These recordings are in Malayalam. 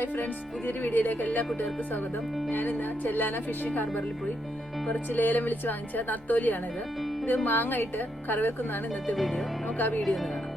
ഹായ് ഫ്രണ്ട്സ്, പുതിയൊരു വീഡിയോയിലേക്ക് എല്ലാ കുട്ടികൾക്കും സ്വാഗതം. ഞാനിന്ന് ചെല്ലാന ഫിഷിംഗ് ഹാർബറിൽ പോയി കുറച്ച് ലേലം വിളിച്ച് വാങ്ങിച്ച നത്തോലിയാണിത്. ഇത് മാങ്ങയിട്ട് കറി വെക്കുന്നതാണ് ഇന്നത്തെ വീഡിയോ. നമുക്ക് ആ വീഡിയോ ഒന്ന് കാണാം.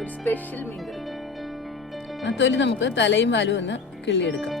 ഒരു സ്പെഷ്യൽ മീൻകറി. നത്തോലി നമുക്ക് തലയും വാലും ഒന്ന് കിള്ളിയെടുക്കാം.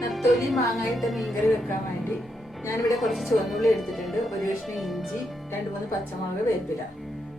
നത്തോലി മാങ്ങായിട്ട് മീൻകറി വെക്കാൻ വേണ്ടി ഞാനിവിടെ കുറച്ച് ചുവന്നുള്ളി എടുത്തിട്ടുണ്ട്, ഒരു കഷ്ണം ഇഞ്ചി, 2-3 പച്ചമുളക്, വേപ്പില.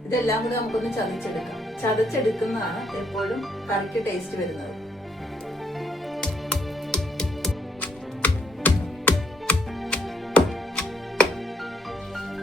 ഇതെല്ലാം കൂടി നമുക്കൊന്ന് ചതച്ചെടുക്കാം. ചതച്ചെടുക്കുന്നതാണ് എപ്പോഴും കറിക്ക് ടേസ്റ്റ് വരുന്നത്.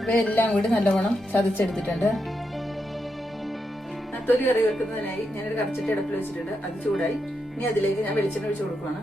ഇവയെല്ലാം കൂടി നല്ലവണ്ണം ചതച്ചെടുത്തിട്ടുണ്ട്. നത്തോലി കറി വെക്കുന്നതിനായി ഞാനൊരു കറച്ചിട്ട് അടുപ്പിൽ വെച്ചിട്ടുണ്ട്. അത് ചൂടായി. ഇനി അതിലേക്ക് ഞാൻ വെളിച്ചെണ്ണ ഒഴിച്ചു കൊടുക്കുകയാണ്.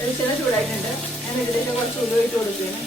വെളിച്ചെണ്ണ ചൂടായിട്ടുണ്ട്. ഞാൻ ഇതിലേക്ക് കുറച്ച് ഉലുവ ഇട്ട് കൊടുക്കുകയാണ്.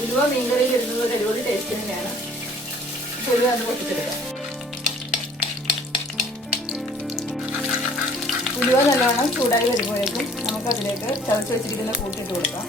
ഉലുവ മീൻകറിയിൽ ഇടുന്നത് ഒരു അടിപൊളി ടേസ്റ്റ് തന്നെയാണ്. ഉലുവ ഒന്ന് പൊട്ടിച്ചെടുക്കാം. ഉലുവ നല്ലോണം ചൂടായി വരുമ്പോഴേക്കും നമുക്ക് അതിലേക്ക് ചതച്ച് വെച്ചിരിക്കുന്ന കൂട്ടിട്ട് കൊടുക്കാം.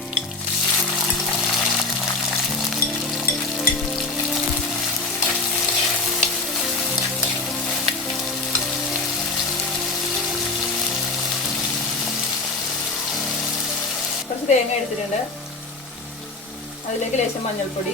കുറച്ച് തേങ്ങ എടുത്തിട്ടുണ്ട്. അതിലേക്ക് ലേശം മഞ്ഞൾപ്പൊടി,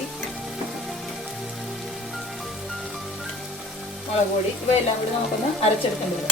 മുളക് പൊടി, ഇവയെല്ലാം കൂടി നമുക്കൊന്ന് അരച്ചെടുക്കേണ്ടത്.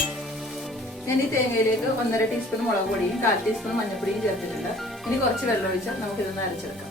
ഞാൻ ഈ തേങ്ങയിലേക്ക് 1.5 ടീസ്പൂൺ മുളക് പൊടിയും 1/4 ടീസ്പൂൺ മഞ്ഞൾപ്പൊടിയും ചേർത്തിട്ടുണ്ട്. ഇനി കുറച്ച് വെള്ളം ഒഴിച്ചാൽ നമുക്കിതൊന്ന് അരച്ചെടുക്കാം.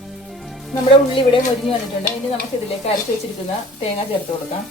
നമ്മുടെ ഉള്ളി ഇവിടെ മൊരിഞ്ഞു വന്നിട്ടുണ്ട്. ഇനി നമുക്ക് ഇതിലേക്ക് അരച്ച് വെച്ചിരിക്കുന്ന തേങ്ങ ചേർത്ത് കൊടുക്കാം.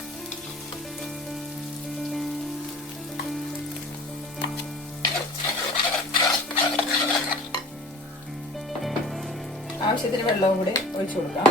ആവശ്യത്തിന് വെള്ളവും കൂടി ഒഴിച്ചു കൊടുക്കാം.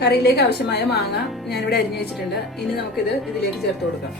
കറിയിലേക്ക് ആവശ്യമായ മാങ്ങ ഞാനിവിടെ അരിഞ്ഞു വെച്ചിട്ടുണ്ട്. ഇനി നമുക്കിത് ഇതിലേക്ക് ചേർത്ത് കൊടുക്കാം.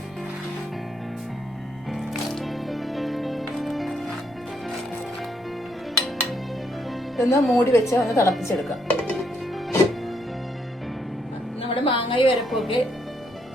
ഇതൊന്ന് മൂടി വെച്ച് ഒന്ന് തിളപ്പിച്ചെടുക്കാം. നമ്മുടെ മാങ്ങായി വരപ്പൊക്കെ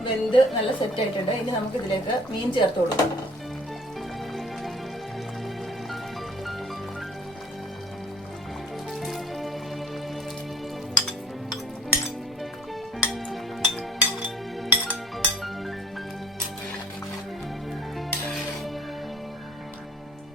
വെന്ത് നല്ല സെറ്റ് ആയിട്ടുണ്ട്. ഇനി നമുക്ക് ഇതിലേക്ക് മീൻ ചേർത്ത് കൊടുക്കാം.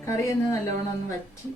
കറി ഒന്ന് നല്ലവണ്ണം ഒന്ന് വറ്റി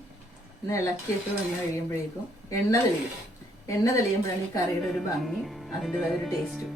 ഒന്ന് ഇളക്കിയിട്ട് വന്ന് കഴിയുമ്പോഴേക്കും എണ്ണ തെളിയുമ്പോഴാണ് ഈ കറിയുടെ ഒരു ഭംഗി, അതിൻ്റെതായ ഒരു ടേസ്റ്റും.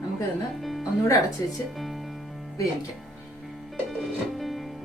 നമുക്കതൊന്ന് ഒന്നുകൂടെ അടച്ചു വെച്ച് വേവിക്കാം.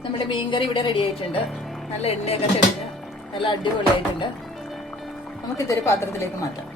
നമ്മുടെ മീൻകറി ഇവിടെ റെഡി ആയിട്ടുണ്ട്. നല്ല എണ്ണയൊക്കെ തെളിഞ്ഞ് നല്ല അടിപൊളിയായിട്ടുണ്ട്. നമുക്കിതൊരു പാത്രത്തിലേക്ക് മാറ്റാം.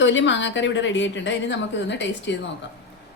തൊലി മാങ്ങാക്കറി ഇവിടെ റെഡി ആയിട്ടുണ്ട്. ഇനി നമുക്ക് ഇതൊന്ന് ടേസ്റ്റ് ചെയ്ത് നോക്കാം.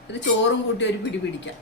ഇത് ചോറും കൂട്ടി ഒരു പിടി പിടിക്കാം.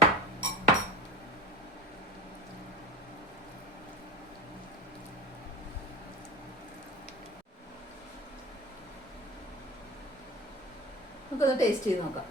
നമുക്കൊന്ന് ടേസ്റ്റ് ചെയ്ത് നോക്കാം.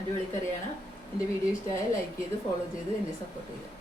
അടിപൊളി കറിയാണ്. എൻ്റെ വീഡിയോ ഇഷ്ടമായാൽ ലൈക്ക് ചെയ്ത് ഫോളോ ചെയ്ത് എന്നെ സപ്പോർട്ട് ചെയ്യുക.